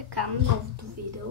Така, новото видео.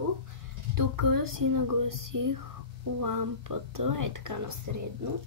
Тук си нагласих лампата, така на средно.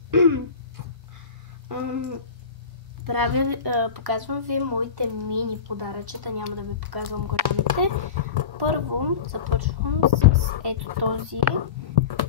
Показвам ви моите мини подаръчета, няма да ви показвам голямите. Първо започвам с ето този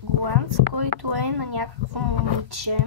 гланц, който е на някакво момиче.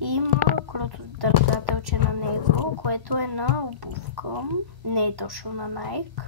Има колотодържателче на него, което е на обувка, не е точно на Nike.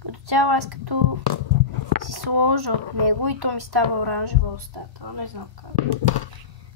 Като цяло аз като си сложа от него и то ми става оранжева устата, не знам как.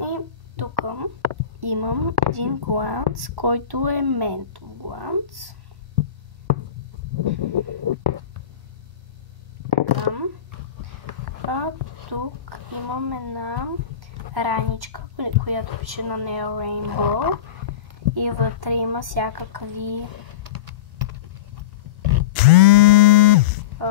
И тук имам един гланц, който е ментов гланц. Така. А тук имам една раничка, която пише на нея Rainbow. И вътре има всякакви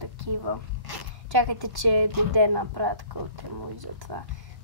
такива. Чакайте, че дойде на пратка от му и затова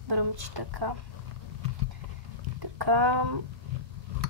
бръмчи така. Така.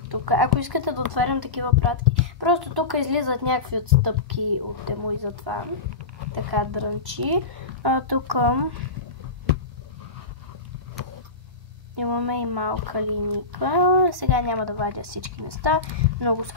Тук, ако искате да отварям такива пратки, просто тук излизат някакви отстъпки от тему и затова. Така дрънчи. Тук имаме и малка линейка. Сега няма да вадя всички места. Много са.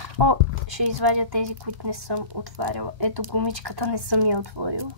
Ще извадя тези, които не съм отваряла. Ето гумичката не съм я отворила.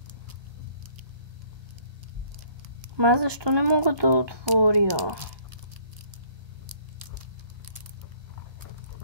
Защо не мога да отворя?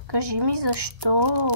Кажи ми защо?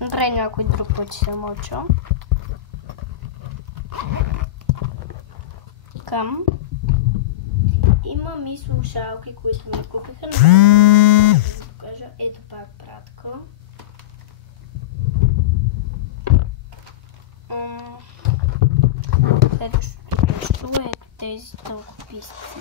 Добре, някой друг път ще се мълча. Към. Имам и слушалки, които ми купиха. Да ви покажа. Ето пак пратка. Следващото нещо е тези тълкописци.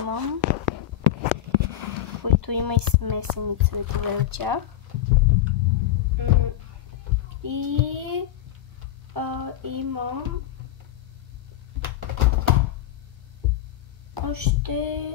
Имам, които има и смесени цветове от тях. И имам още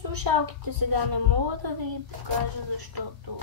слушалките сега не мога да ви покажа, защото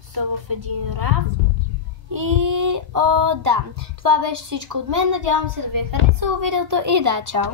са в един рафт. И да, това беше всичко от мен. Надявам се да ви е харесало видеото и да, чао!